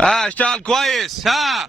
ها اشتغل كويس. ها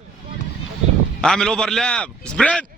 اعمل اوفرلاب سبرنت.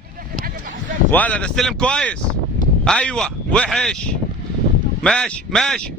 ولد استلم كويس. ايوه وحش. ماشي ماشي.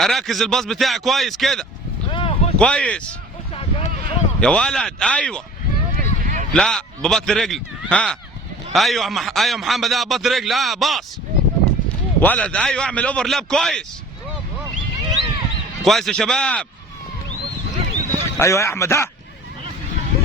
ركز الباص بتاعي كويس كده. كويس يا ولد. ايوه لا ببطن رجل. ها ايوه ايوه محمد. ها ببطن رجل. ها باص ولد. ايوه اعمل اوفرلاب كويس. كويس يا شباب. ايوه يا احمد. ها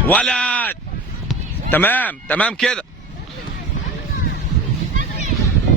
ولد. تمام تمام كده.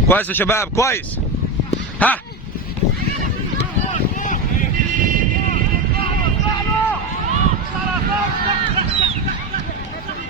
كويس يا شباب. كويس. ها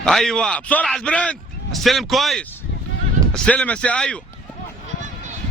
ايوه بسرعه سبرنت. استلم كويس. استلم يا ايوه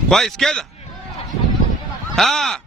كويس كده. ها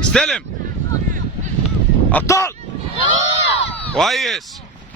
استلم ابطال. كويس.